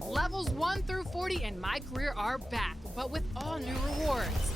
Levels 1 through 40 in my career are back, but with all new rewards.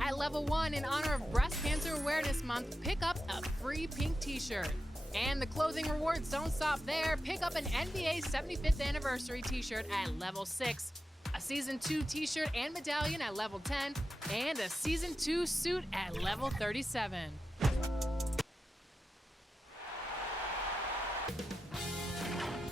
At level 1, in honor of Breast Cancer Awareness Month, pick up a free pink t-shirt. And the clothing rewards don't stop there. Pick up an NBA 75th anniversary t-shirt at level 6, a Season 2 t-shirt and medallion at level 10, and a Season 2 suit at level 37.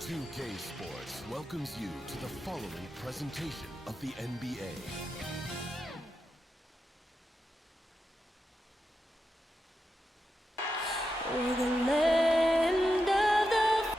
2K Sports welcomes you to the following presentation of the NBA. For the land of the...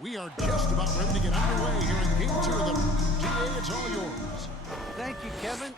We are just about ready to get underway here in Game 2 of the GA. It's all yours. Thank you, Kevin.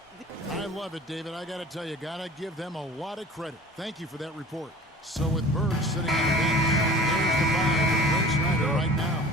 I love it, David. I got to tell you, got to give them a lot of credit. Thank you for that report. So with Bird sitting on the bench, there's the five for Quinn Snyder right now.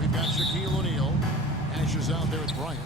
We've got Shaquille O'Neal. Ash is out there with Bryant.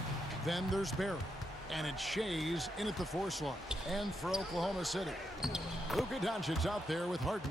Then there's Barry. And it's Shays in at the 4 slot. And for Oklahoma City, Luka Doncic's out there with Harden.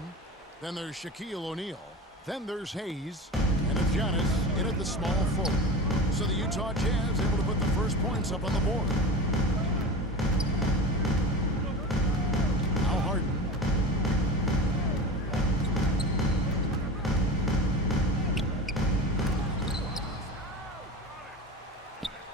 Then there's Shaquille O'Neal. Then there's Hayes. And it's Giannis in at the small forward. So the Utah Jazz able to put the first points up on the board. Now Harden.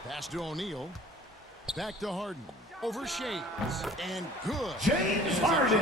Pass to O'Neal. Back to Harden. Over Shades. And good. James Harden.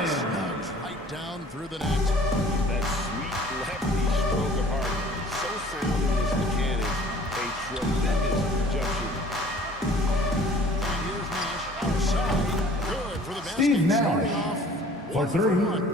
Right down through the net. That sweet lefty stroke of Harden. So sound in his mechanics. A tremendous jump shooter. And here's Nash outside. Good for the basket. Steve Nash Starting off for 1 3. for 1.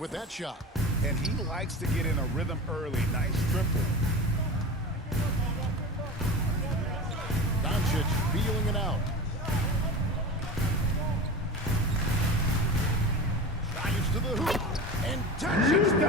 With that shot. And he likes to get in a rhythm early. Nice triple. Doncic feeling it out. Drives to the hoop. And Doncic.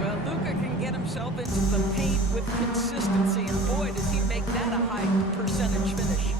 Well, Luka can get himself into the paint with consistency, and boy, does he make that a high percentage finish.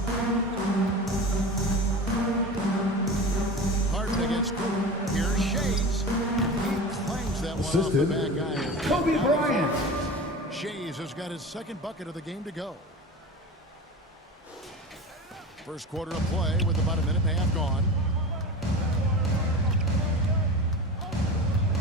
Harden against Cooper. Here's Shays. He claims that one off the Assisted. back iron. Kobe Bryant. Shays has got his second bucket of the game to go. First quarter of play with about a minute and a half gone.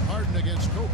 Harden against Kobe.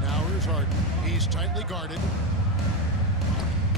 Now here's Harden. He's tightly guarded.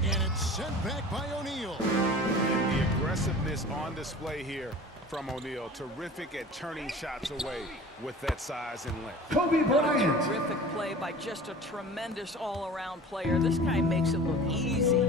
And it's sent back by O'Neal. And the aggressiveness on display here from O'Neal. Terrific at turning shots away with that size and length. Kobe What a Bryant. terrific play by just a tremendous all-around player. This guy makes it look easy.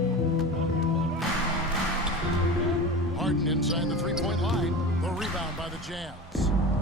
Harden inside the three-point line. The rebound by the Jazz.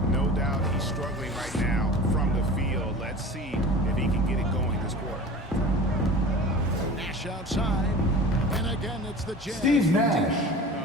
No doubt he's struggling right now from the field. Let's see if he can get it going this quarter. Nash outside. And again, it's the Jazz. Steve Nash.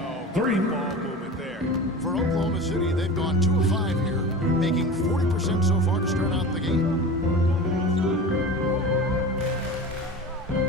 Oh, 3. ball movement there. For Oklahoma City, they've gone 2 of 5 here, making 40% so far to start out the game.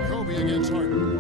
Kobe against Harden.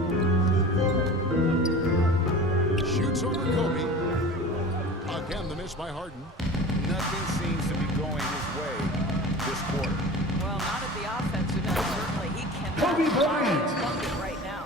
Shoots over Kobe. Again, the miss by Harden. Nothing seems to be going his way this quarter. Well, not at the offensive end. Certainly, he cannot Kobe find Bryant. his bucket right now.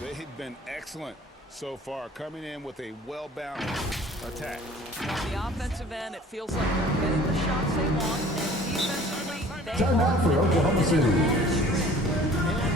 They've been excellent so far, coming in with a well-balanced attack. On the offensive end, it feels like they're getting the shots they want, and defensively, they Timeout for Oklahoma City. And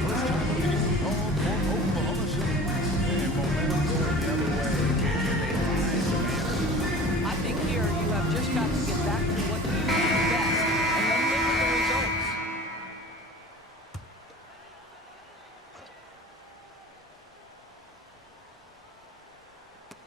first time of the game called for Oklahoma City. And momentum going the other way. Can they find some answers? I think here you have just got to get back to what you do best, and then live with the results.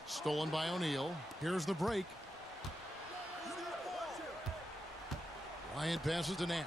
Stolen by O'Neal. Here's the break. Bryant passes to Nash.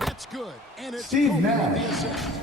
That's good. And it's Steve Kobe with Nash. the assist.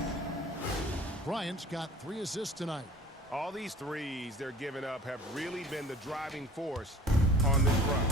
Bryant's got 3 assists tonight. All these threes they're giving up have really been the driving force on this run.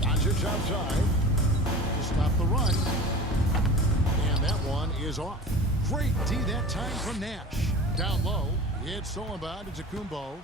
Doncic outside to stop the run. And that one is off. Great D that time from Nash. Down low, it's stolen by Kumbo.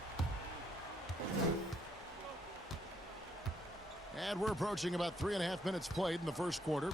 And we're approaching about 3.5 minutes played in the first quarter.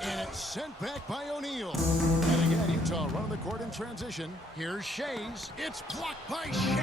And it's sent back by O'Neal. And again, Utah running the court in transition. Here's Shays. It's blocked by Shaq.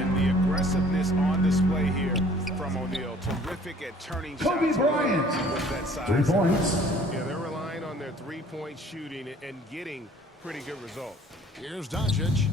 And the aggressiveness on display here from O'Neal. Terrific at turning Kobe shots Bryant. with that size. 3 points. Yeah, they're relying on their three-point shooting and getting pretty good results. Here's Doncic.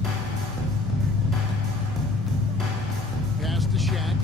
Pass to Shaq.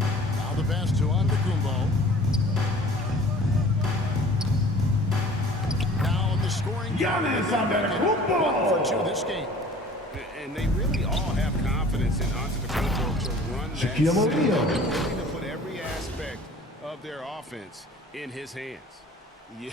Now the pass to Kumbo. Now in the scoring. Giannis Antetokounmpo. 1 for 2 this game. And they really all have confidence in Antetokounmpo to run that Shaquille set, O'Neal. really to put every aspect of their offense in his hands. Yeah,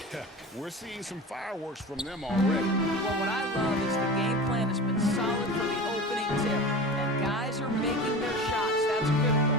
we're seeing some fireworks from them already. Well, what I love is the game plan has been solid from the opening tip, and guys are making their shots. That's critical.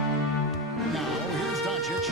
Now here's Doncic.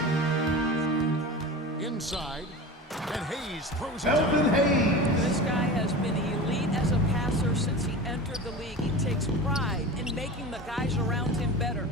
Inside. And Hayes throws it Elvin down. Hayes. This guy has been elite as a passer since he entered the league. He takes pride in making the guys around him better.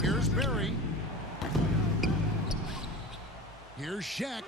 Here's Barry. Here's Shaq.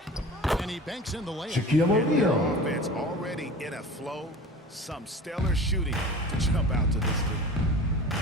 And he banks in the layup. Shaquille O'Neal. Offense already in a flow. Some stellar shooting to jump out to this lead.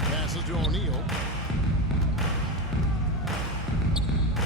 Passes to O'Neal.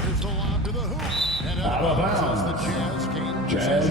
Here's the lob to the hoop. And Out of bounds. The Jazz gain Jazz.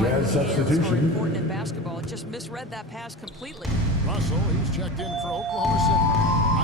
Jazz It's more substitution. important in basketball. It just misread that pass completely. Russell, he's checked in for Oklahoma City.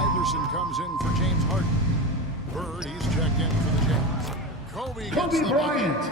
Iverson comes in for James Harden. Bird, he's checked in for the Jazz. Kobe gets Kobe the Bryant.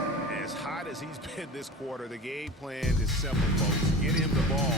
As hot as he's been this quarter, the game plan is simple, folks. Get him the ball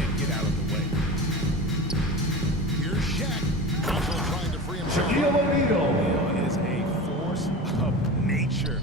and get out of the way. Here's Shaq. Russell trying to free himself. Shaquille O'Neal. Is a force of nature.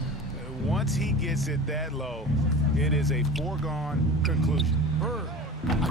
Once he gets it that low, it is a foregone conclusion. Bird.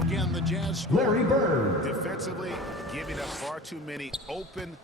Again, the Jazz score. Larry Bird. Defensively, giving up far too many open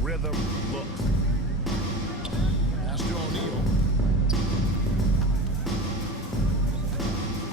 rhythm looks. Pass to O'Neal.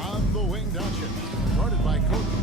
On the wing, Doncic. Guarded by Kobe.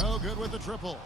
No good with the triple.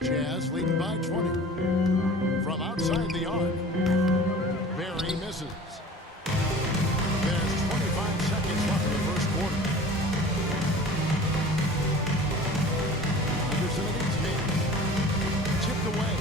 Jazz leading by 20. From outside the arc. Barry misses. There's 25 seconds left in the first quarter. Anderson against Hayes. Tipped away.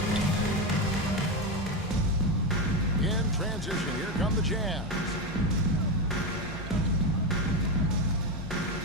In transition, here come the Jazz.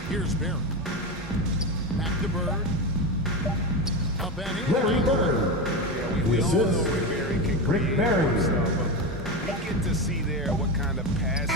Here's Barry. Back to Bird. Up and in. Larry Bird. Yeah, we all Assist. know Rick Barry can Rick create Barry. himself, but we get to see there what kind of passes he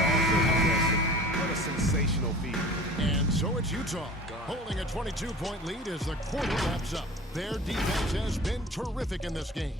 also possesses. What a sensational feat. And so it's Utah, holding a 22-point lead as the quarter wraps up. Their defense has been terrific in this game.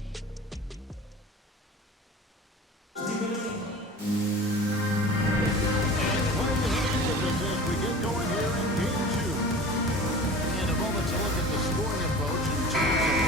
We get going here in game 2. In a moment to look at the scoring approach in terms of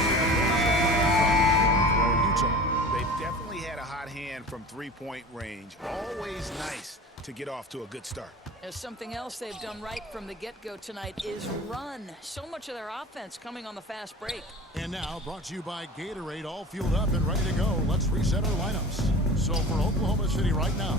Utah. They've definitely had a hot hand from three-point range. Always nice to get off to a good start. There's something else they've done right from the get-go tonight is run. So much of their offense coming on the fast break. And now, brought to you by Gatorade, all fueled up and ready to go. Let's reset our lineups. So for Oklahoma City right now,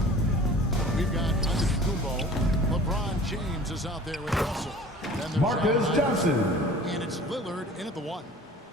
we've got Antetokounmpo. LeBron James is out there with Russell. Then there's Marcus Allen Johnson. Iverson. And it's Lillard in at the 1.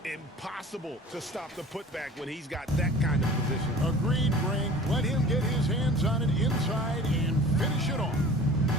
Impossible to stop the putback when he's got that kind of position. Agreed, Brink. Let him get his hands on it inside and finish it off.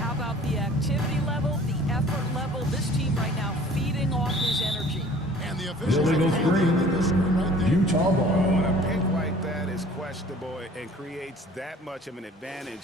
How about the activity level, the effort level? This team right now feeding off his energy. And the officials Illegal have called the screen. illegal screen right there. Utah ball. When a pick like that is questionable and creates that much of an advantage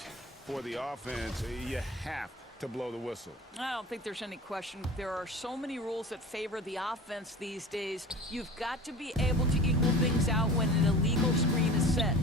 for the offense, you have to blow the whistle. I don't think there's any question. There are so many rules that favor the offense these days. You've got to be able to equal things out when an illegal screen is set.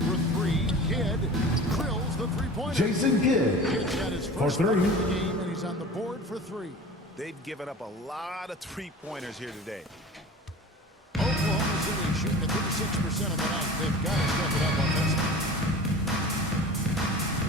For 3, Kidd drills the three-pointer. Jason Kidd. Kidd's got his For first 3. bucket of the game, and he's on the board for 3. they've given up a lot of three-pointers here today. Oklahoma City shooting at 36% on the night. They've got to step it up offensively.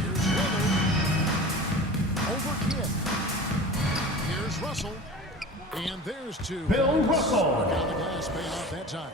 Here's Lillard. Over Kidd. Here's Russell. And there's two. Bill Russell. Work on the glass, paying off that time.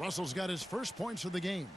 Russell's got his first points of the game.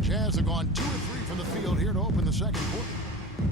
Jazz have gone 2 of 3 from the field here to open the second quarter.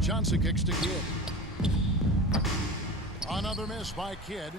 Johnson kicks to Kidd. Another miss by Kidd.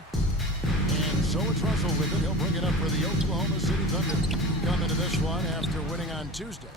And so it's Russell with it. He'll bring it up for the Oklahoma City Thunder. Come into this one after winning on Tuesday.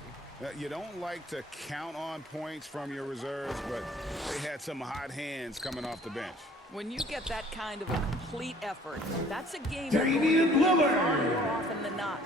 You don't like to count on points from your reserves, but they had some hot hands coming off the bench. When you get that kind of a complete effort, that's a game Damian Lillard. more often than not.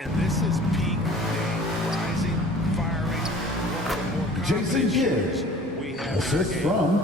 And this is peak Dame, rising, firing, one of the more Jason confident Kidd. we have. Assist in the game. from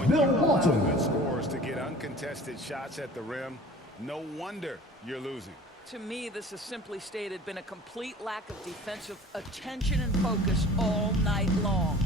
When Bill you allow Walton. good scores to get uncontested shots at the rim, no wonder you're losing. To me, this is simply stated been a complete lack of defensive attention and focus all night long.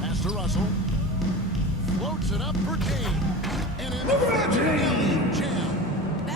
Pass to Russell. Floats it up for James. And in LeBron James. jam.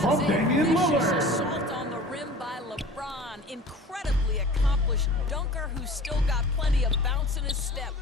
From That's a Damian vicious Lillard. assault on the rim by LeBron. Incredibly accomplished dunker who's still got plenty of bounce in his step.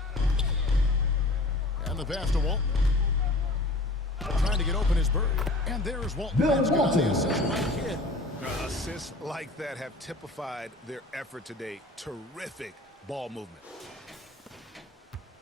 And the pass to Walton. Trying to get open is Bird. And there's Walton. Bill That's good on the Walton. assist by Kidd. Assists like that have typified their effort today. Terrific ball movement.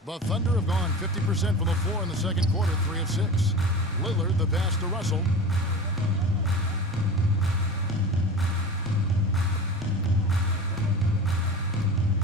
The Thunder have gone 50% from the floor in the second quarter, 3 of 6. Lillard, the pass to Russell.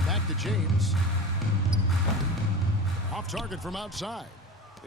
Back to James. Off target from outside.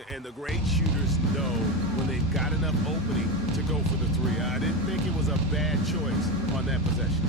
And the great shooters know when they've got enough opening to go for the three. I didn't think it was a bad choice on that possession.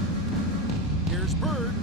Here's Bird.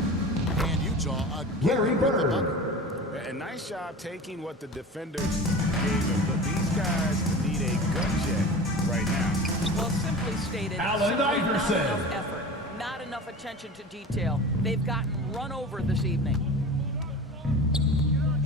And Utah Larry again with the Bird. bucket. And nice job taking what the defenders gave him. But these guys need a gut check right now. Well, simply stated, Allen simply not Iverson. enough effort, not enough attention to detail. They've gotten run over this evening.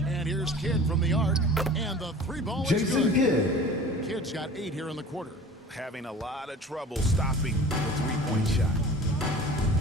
And here's Kidd from the arc. And the 3 ball is Jason good. Kidd. Kidd's got 8 here in the quarter. Having a lot of trouble stopping the three-point shot.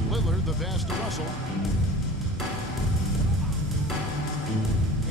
Lillard, the pass to Russell.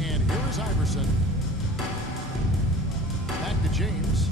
And here is Iverson. Back to James.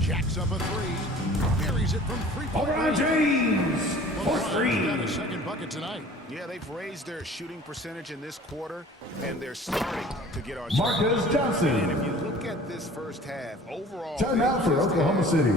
Jacks up a 3. Buries it from 3-point LeBron range. James. For LeBron's got a 3. second bucket tonight. Yeah, they've raised their shooting percentage in this quarter, and they're starting to get on track. Marcus And Johnson. if you look at this first half, overall... Timeout for Oklahoma City.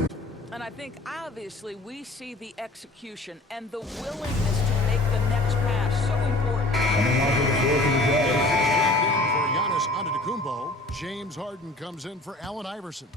And I think obviously we see the execution and the willingness to make the next pass so important. Coming onto the floor for the Jazz. For Giannis Antetokounmpo, James Harden comes in for Allen Iverson.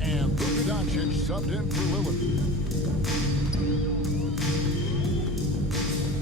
And Luka Doncic subbed in for Lillard.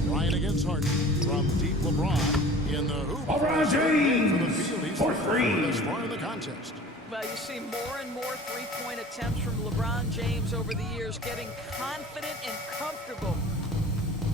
Ryan against Harden from deep LeBron in the hoop. LeBron James For the field, he's for the 3. third far in the contest. Well, you see more and more three-point attempts from LeBron James over the years, getting confident and comfortable.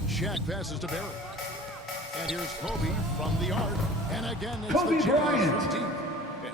Shaq passes to Barry. And here's Kobe from the arc. And again, it's Kobe the Jazz Bryant. from deep.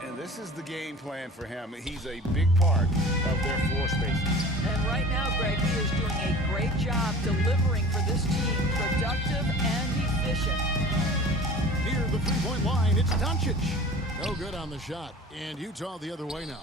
And this is the game plan for him. He's a big part of their floor spacing. And right now, Greg, he is doing a great job delivering for this team, productive and efficient. Near the three-point line, it's Doncic. No good on the shot. And Utah the other way now.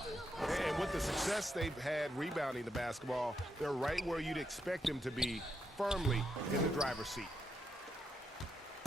And with the success they've had rebounding the basketball, they're right where you'd expect them to be, firmly in the driver's seat.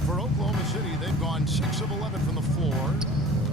For Oklahoma City, they've gone 6 of 11 from the floor.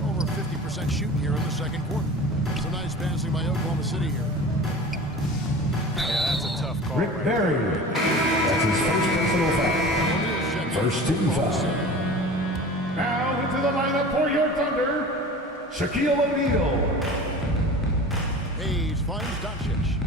Over 50% shooting here in the second quarter. Some nice passing by Oklahoma City here. Yeah, that's a tough call. Rick Barry. That's his first personal foul. O'Neal's checked in First for team Oklahoma foul. City. Now into the lineup for your Thunder, Shaquille O'Neal. Hayes finds Doncic.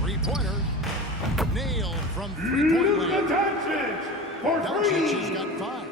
Three-pointer. Nailed from three-point Luka land. Doncic for Doncic 3. has got 5.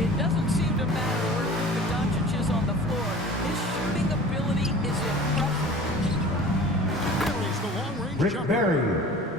It doesn't seem to matter where Luka Doncic is on the floor. His shooting ability is impressive. Barry's the long-range Rick jumper. Barry.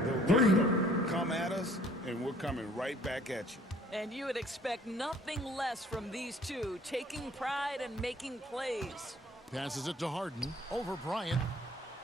The 3. rhythm come at us, and we're coming right back at you. And you would expect nothing less from these two, taking pride and making plays. Passes it to Harden. Over Bryant.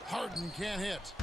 Harden can't hit.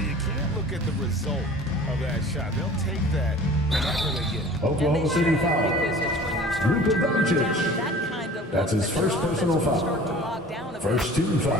You can't look at the result of that shot. They'll take that whenever they get it. Oklahoma City foul. Because it's when you start Luka to bring down Doncic. that kind of That's look his that your first offense personal can start to foul. bog down a First bit. team foul.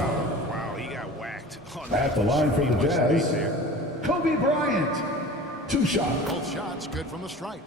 Wow, he got whacked on At that. the line for Pretty the much stayed Jazz, there. Kobe Bryant. 2 shots. Both shots good from the stripe.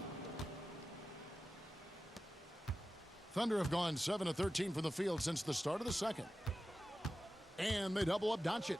Thunder have gone 7 of 13 from the field since the start of the second. And they double up Doncic.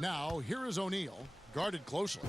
Now, here is O'Neal, guarded closely.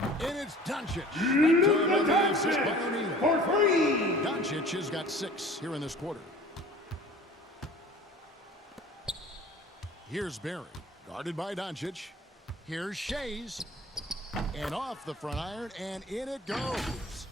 And it's Doncic. Luka That assist by Doncic O'Neal. for 3. Doncic has got 6 here in this quarter. Here's Barry, guarded by Doncic. Here's Shays. And off the front iron, and in it goes.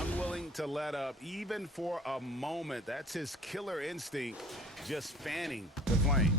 Unwilling to let up, even for a moment. That's his killer instinct, just fanning the flames.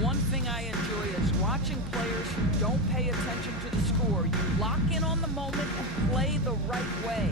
One thing I enjoy is watching players who don't pay attention to the score. You lock in on the moment and play the right way.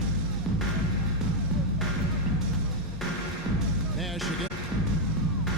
Nash again.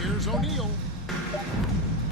Here's O'Neal.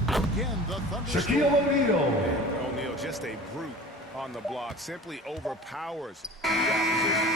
Again, the Thunder Shaquille score. O'Neal. O'Neal, just a brute on the block, simply overpowers the opposition.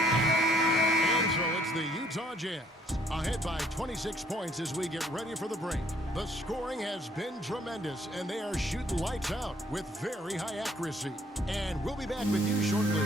And so it's the Utah Jazz ahead by 26 points as we get ready for the break. The scoring has been tremendous, and they are shooting lights out with very high accuracy. And we'll be back with you shortly.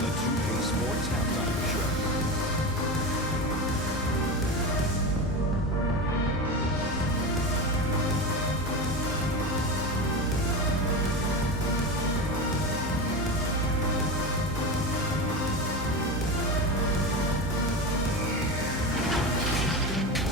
The 2K Sports Halftime Show.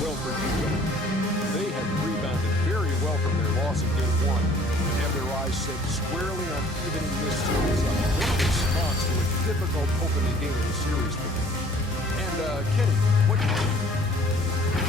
Well for Utah. They have rebounded very well from their loss in Game 1 and have their eyes set squarely on evening this series up in response to a difficult opening game of the series for them. And, Kenny, what do you think?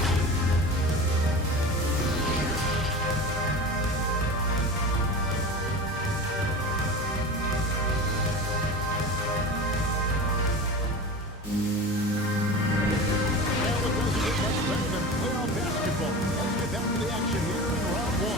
Well, it doesn't get much better than playoff basketball. Let's get back to the action here in round 1.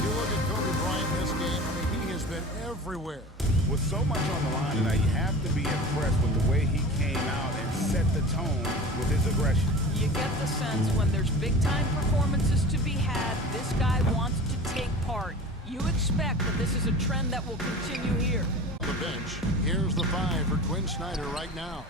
You look at Kobe Bryant in this game, I mean, he has been everywhere. With so much on the line tonight, you have to be impressed with the way he came out and set the tone with his aggression. You get the sense when there's big-time performances to be had, this guy wants to take part. You expect that this is a trend that will continue here. On the bench, here's the 5 for Quinn Snyder right now.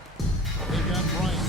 They've got Bryant.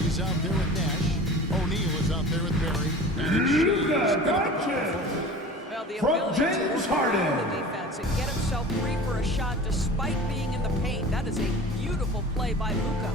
He's out there with Nash. O'Neal is out there with Barry. And it's Shays Luka at the power Doncic. forward. Well, the From ability James to work Harden. on the defense and get himself free for a shot despite being in the paint. That is a beautiful play by Luka.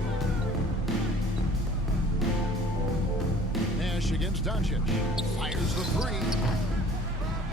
Nash against Doncic. Fires the 3.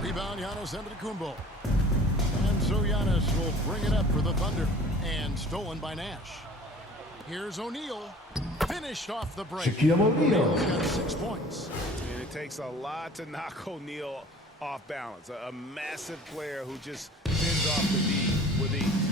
Rebound, Giannis Antetokounmpo. And so Giannis will bring it up for the Thunder. And stolen by Nash. Here's O'Neal. Finished off the break. Shaquille O'Neal. O'Neal's got 6 points. And it takes a lot to knock O'Neal off balance. A massive player who just spins off the knee with ease.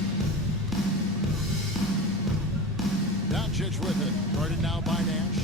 Doncic with it. Guarded now by Nash.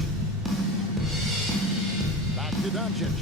Back to Doncic.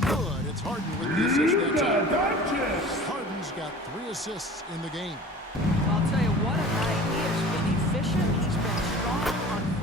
Good. It's Harden with the assist that Luka time. Doncic. Harden's got 3 assists in the game. I'll tell you what a night. He has been efficient. He's been strong.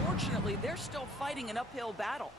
Unfortunately, they're still fighting an uphill battle.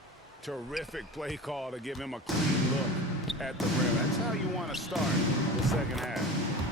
Terrific play call to give him a clean look at the rim. That's how you want to start the second half.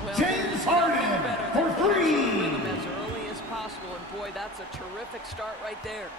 Well, James there's Harden nothing better for than to 3. win them as early as possible. And boy, that's a terrific start right there.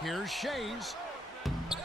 Here's Shays.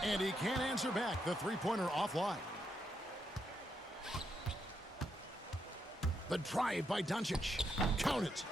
And he can't answer back. The 3-pointer offline. The drive by Doncic. Count it.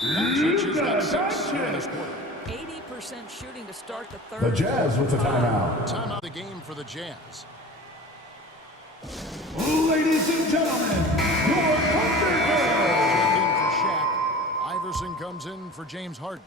Doncic has got 6 in this quarter. 80% shooting to start the third. The Jazz with the timeout. Timeout of the game for the Jazz. Ladies and gentlemen, your Thunder Checked in for Shaq. Iverson comes in for James Harden.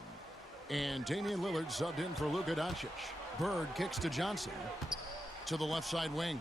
And Damian Lillard subbed in for Luka Doncic. Bird kicks to Johnson. To the left side wing.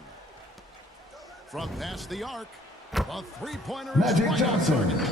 From past the arc, a three-pointer is Magic right on Johnson. target.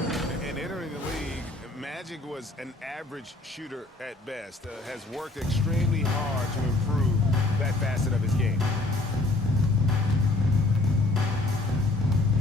And entering the league, Magic was an average shooter at best. Has worked extremely hard to improve that facet of his game.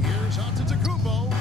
Here's Antetokounmpo.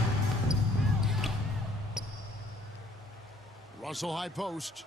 Russell high post.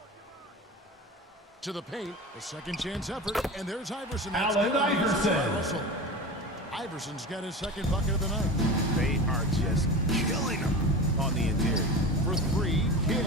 To the paint, a second chance effort, and there's Iverson. That's Allen good. Iverson. By Russell. Iverson's got his second bucket of the night. They are just killing him on the interior. For three, Kidd,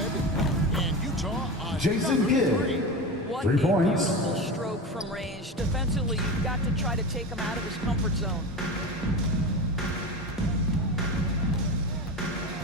and Utah on Jason another Kidd. three. What 3 a points. beautiful stroke from range. Defensively, you've got to try to take him out of his comfort zone.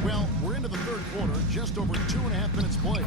Well, we're into the third quarter, just over 2.5 minutes played.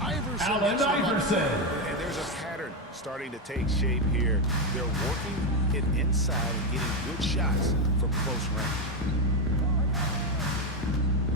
Iverson. Allen gets the bucket. Iverson. And there's a pattern starting to take shape here. They're working it inside and getting good shots from close range.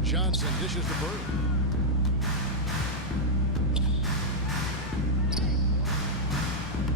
Johnson dishes the bird.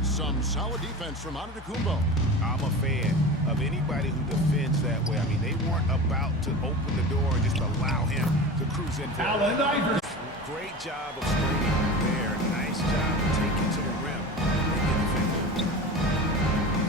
Some solid defense from Antetokounmpo. I'm a fan of anybody who defends that way. I mean, they weren't about to open the door and just allow him to cruise in. Allen Iverson. Great job of screening there. Nice job of taking to the rim.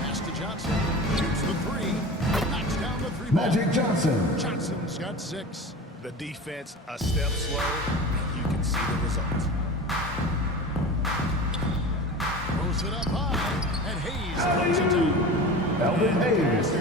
Pass to Johnson. Shoots the three. Knocks down the three ball. Magic Johnson. Johnson's got 6. The defense a step slow, and you can see the results. Throws it up high, and Hayes throws it down. Elvin Hayes.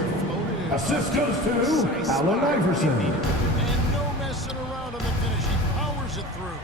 Assist goes to Allen Iverson. And no messing around on the finish. He powers it through.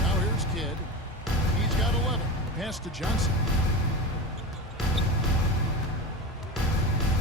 Now here's Kidd. He's got 11. Pass to Johnson.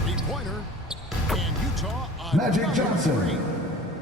Three-pointer. And Utah on Magic another Johnson. three.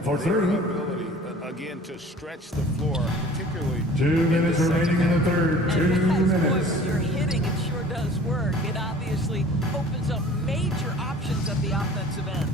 For 3. Ability, again, to stretch the floor, particularly 2 minutes remaining in the third. 2 And boy, minutes. when you're hitting, it sure does work. It obviously opens up major options at the offensive end.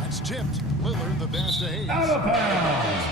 That's tipped. Lillard, the pass to Hayes. Out of bounds.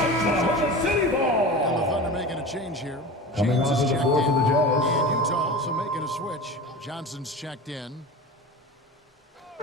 Oklahoma City And the ball. Thunder making a change here. Coming James is onto the checked floor in. for the Jazz. And Utah also making a switch. Johnson's checked in.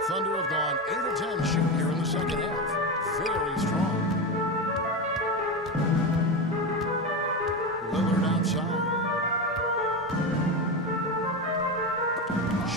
Thunder have gone 8 of 10 shooting here in the second half. Very strong. Lillard outside.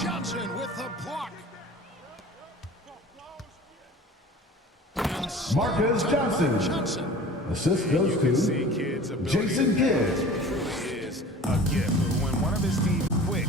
Johnson with the block. And Marcus Johnson. Johnson. Assist goes you can see to kids' ability. Jason Kidd. Truly is a gift. When one of his team quick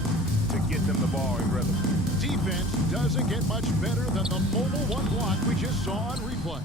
to get them the ball in rhythm. Defense doesn't get much better than the mobile one block we just saw on replay.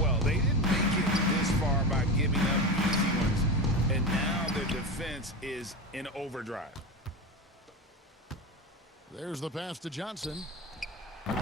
Well, they didn't make it this far by giving up easy ones, and now their defense is in overdrive. There's the pass to Johnson.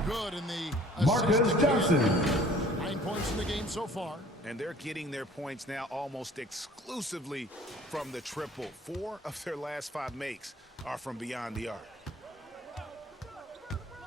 Good in the Marcus assist to Johnson. Kidd. 9 points in the game so far. And they're getting their points now almost exclusively from the triple. 4 of their last 5 makes are from beyond the arc.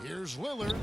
Here's Lillard.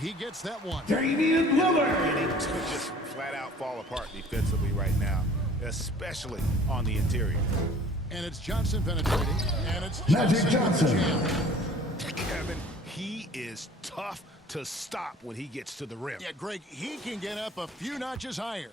He gets that one. Damian Lillard. Beginning to just flat out fall apart defensively right now, especially on the interior. And it's Johnson penetrating. And it's Magic Johnson with the Johnson. jam. Kevin, he is tough to stop when he gets to the rim. Yeah, Greg, he can get up a few notches higher.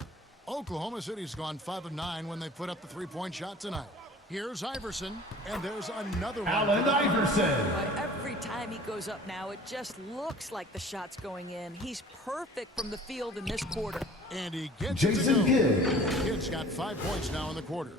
Oklahoma City's gone 5 of 9 when they put up the three-point shot tonight. Here's Iverson, and there's another one. Allen Iverson. But every time he goes up now, it just looks like the shot's going in. He's perfect from the field in this quarter. And he gets Jason it to go. Kidd. Kidd's got 5 points now in the quarter.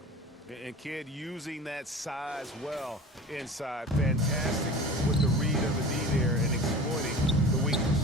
And Kidd using that size well inside. Fantastic with the read of the D there and exploiting the weakness.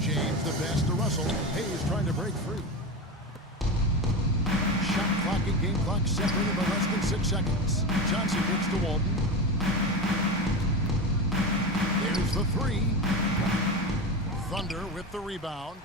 James the pass to Russell. Hayes trying to break free. Shot clock and game clock separated by less than 6 seconds. Johnson gets to Walton. There's the three. Thunder with the rebound.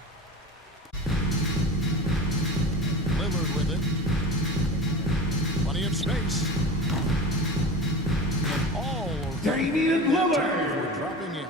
Lillard with it. Plenty of space. And all of Damian Lillard. we're dropping in.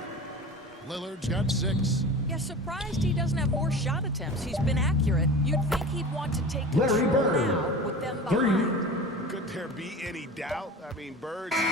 Lillard's got 6. Yeah, surprised he doesn't have more shot attempts. He's been accurate. You'd think he'd want to take Larry control Bird. now with them 3. behind. Good Could there be any doubt? I mean, Bird's such a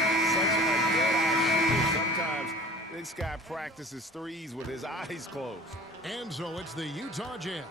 dead-eye shooter. Sometimes this guy practices threes with his eyes closed. And so it's the Utah Jazz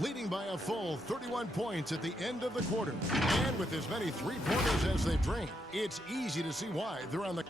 leading by a full 31 points at the end of the quarter. And with as many three-pointers as they've drained, it's easy to see why they're on the...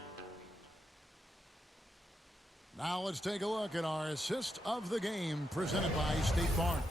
Now let's take a look at our assist of the game presented by State Farm.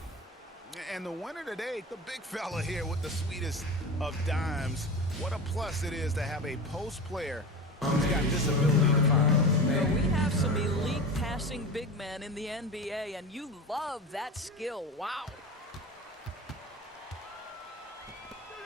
And the winner today, the big fella here with the sweetest of dimes. What a plus it is to have a post player who's got this ability to find. Well, we have some elite passing big men in the NBA, and you love that skill. Wow.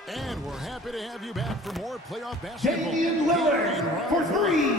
And we're happy to have you back for more playoff basketball. Damian Lillard for three.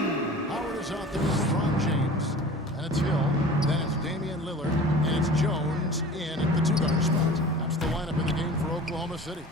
Howard is out there with LeBron James. And it's Hill. Then it's Damian Lillard. And it's Jones in at the two-guard spot. That's the lineup in the game for Oklahoma City.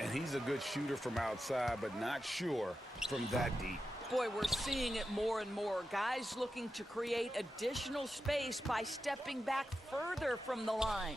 And he's a good shooter from outside, but not sure from that deep. Boy, we're seeing it more and more. Guys looking to create additional space by stepping back further from the line.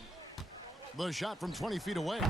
The shot from 20 feet away.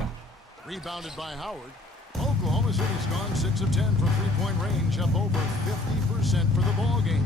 Rebounded by Howard. Oklahoma City's gone 6 of 10 from three-point range, up over 50% for the ball game.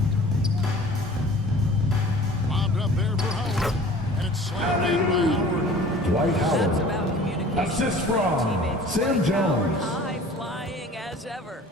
Lobbed up there for Howard, and it's slammed in by Howard. Dwight That's Howard. about communication. Assist from Teammates. Sam Dwight Howard, Jones. high flying as ever.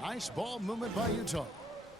Nice ball movement by Utah.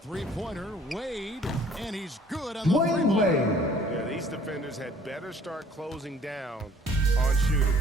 Three-pointer, Wade, and he's good on the three Dwayne ball. Wade. Yeah, these defenders had better start closing down on shooting.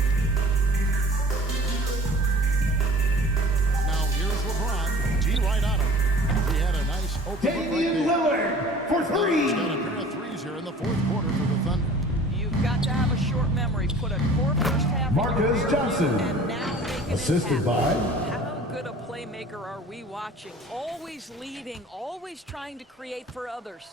Now here's LeBron. D right on him. He had a nice open look right Damian there. Lillard for three. He's got a pair of threes here in the fourth quarter for the Thunder. You've got to have a short memory. Put a core first half in Marcus your rear view Johnson. and now make it Assisted happen. by How good a playmaker are we watching? Always leading, always trying to create for others.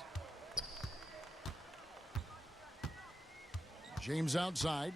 James outside.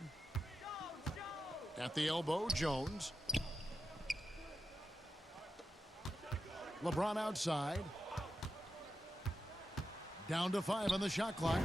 At the elbow, Jones. LeBron outside. Down to 5 on the shot clock.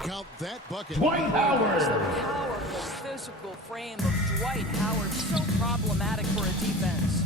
Count that bucket. Dwight The Howard. powerful physical frame of Dwight Howard, so problematic for a defense.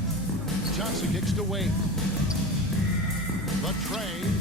Johnson kicks to Wade. The trade.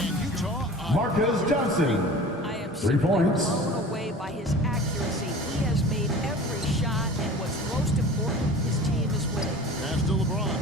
And Utah on Marcus Johnson. I am 3 simply points. blown away by his accuracy. He has made every shot, and what's most important, his team is winning. pass to LeBron.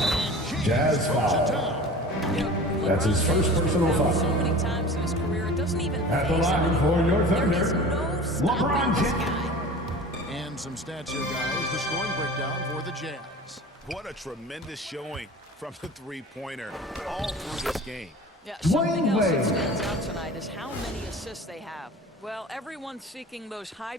And James Jazz puts foul. it down. You know, That's his LeBron first James personal has been foul. so many times in his career, it doesn't even At the phase him line for anymore. your There Thunder, is no stopping LeBron this James. guy. And some stats here, guys. The scoring breakdown for the Jazz. What a tremendous showing from the three-pointer all through this game. Yeah, something else that Wade. stands out tonight is how many assists they have. Well, everyone's seeking those high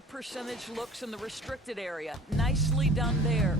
percentage looks in the restricted area. Nicely done there.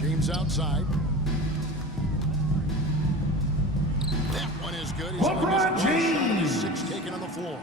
James outside. That one is good. He's on LeBron his first shot. James. He's 6 taken on the floor.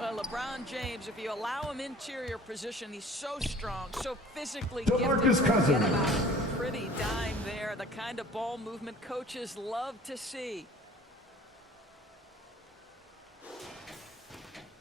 LeBron James, if you allow him interior position, he's so strong, so physically DeMarcus gifted. Forget Cousins. about it. Pretty dime there, the kind of ball movement coaches love to see.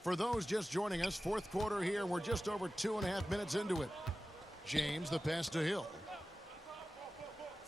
For those just joining us, fourth quarter here. We're just over 2.5 minutes into it. James, the pass to Hill.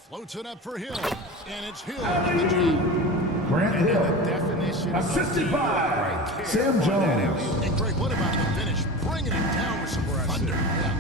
Floats it up for Hill. And it's Hill with the jump. Grant Hill. Definition of Assisted by right there Sam on that Jones. alley. And Greg, what about the finish? Bringing it down with some thunder. Yeah.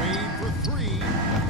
Wade for 3.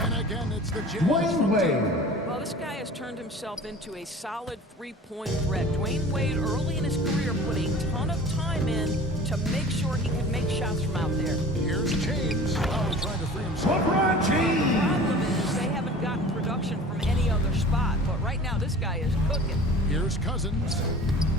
And again, it's the Jazz Dwayne from 2. Wade. Well, this guy has turned himself into a solid three-point threat. Dwayne Wade, early in his career, put a ton of time in to make sure he could make shots from out there. Here's James. Oh, trying to free himself. LeBron The James. problem is they haven't gotten production from any other spot, but right now this guy is cooking. Here's Cousins.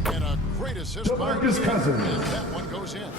And a great assist by DeMarcus Kidd. Cousins. And that one goes in.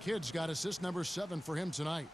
Kidd's got assist number 7 for him tonight.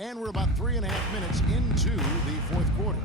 And we're about 3.5 minutes into the fourth quarter.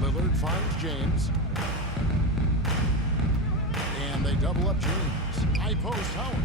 Lillard finds James. And they double up James. High post, Howard.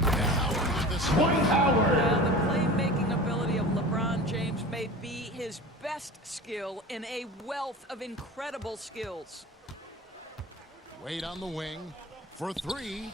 And Howard with the Dwight swing. Howard. Now, the playmaking ability of LeBron James may be his best skill in a wealth of incredible skills. Wade on the wing for three.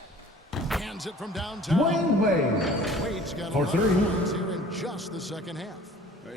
Hands it from downtown. Dwayne Wade. Wade's got For 11 three. points here in just the second half.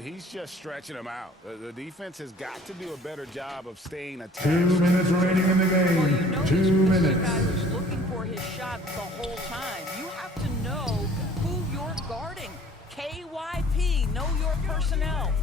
He's just stretching them out. The defense has got to do a better job of staying attached. 2 minutes remaining in the Well, you game. notice 2 this minutes. guy was looking for his shot the whole time. You have to know who you're guarding. KYP, know your personnel.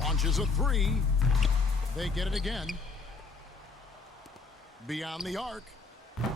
Launches a three. They get it again. Beyond the arc.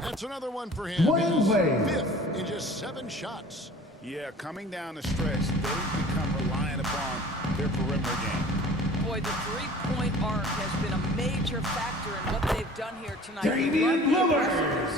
That's another one for him. Dwayne His Wade. fifth in just 7 shots. Yeah, coming down the stretch, they've become reliant upon their perimeter game. Boy, the three-point arc has been a major factor in what they've done here tonight. Damian Lillard.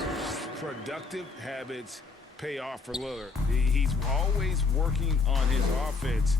Productive habits pay off for Lillard. He's always working on his offense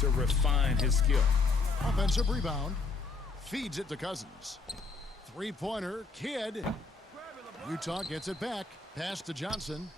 to refine his skill. Offensive rebound. Feeds it to Cousins. Three-pointer. Kidd. Utah gets it back. Pass to Johnson.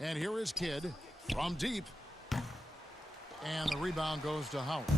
And here is Kidd from deep. And the rebound goes to Howard.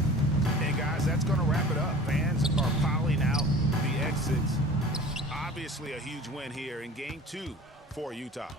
Hey, guys, that's going to wrap it up. Fans are piling out the exits. Obviously a huge win here in Game 2 for Utah.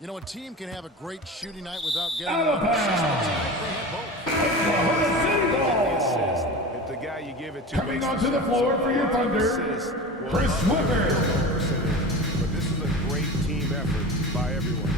You know, a team can have a great shooting night without getting Out of on assist. bounds. Tonight they had both. Oklahoma City Assist. ball. If the guy you give it to Coming makes onto the shot, floor so for your the Thunder, assist will Chris up their Webber. field goal percentage. But this is a great team effort by everyone.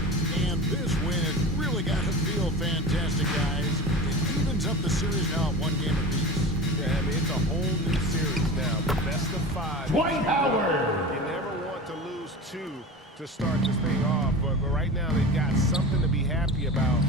And this win has really got to feel fantastic, guys. It evens up the series now at 1 game apiece. Yeah, I mean, it's a whole new series now. Best of 5. Dwight Howard. You never want to lose 2 to start this thing off, but right now they've got something to be happy about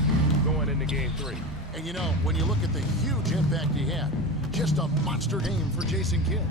going into Game 3. And you know, when you look at the huge impact he had, just a monster game for Jason Kidd.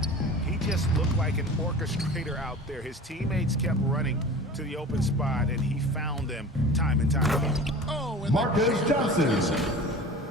He just looked like an orchestrator out there. His teammates kept running to the open spot, and he found them time and time again. Oh, and Marcus the Johnson.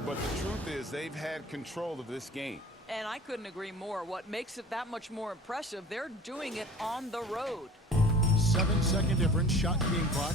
But the truth is, they've had control of this game. And I couldn't agree more. What makes it that much more impressive, they're doing it on the road. 7-second difference, shot game clock.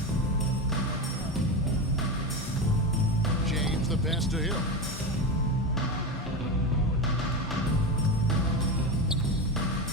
James, the pass to Hill.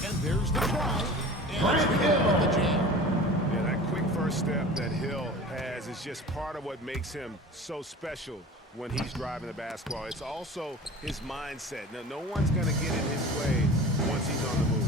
And there's the try. And Grant it's Hill. with the jam. Yeah, that quick first step that Hill has is just part of what makes him so special when he's driving the basketball. It's also his mindset. Now, no one's going to get in his way once he's on the move.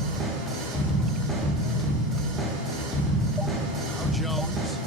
Now Jones.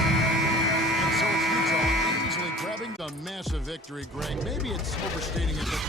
And so it's Utah easily grabbing a massive victory, Greg. Maybe it's overstating it, but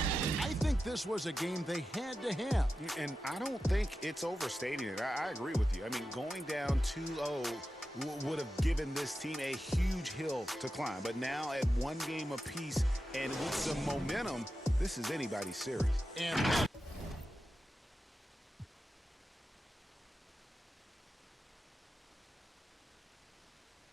I think this was a game they had to have. And I don't think it's overstating it. I agree with you. I mean, going down 2-0 would have given this team a huge hill to climb. But now at 1 game apiece and with some momentum, this is anybody's series. And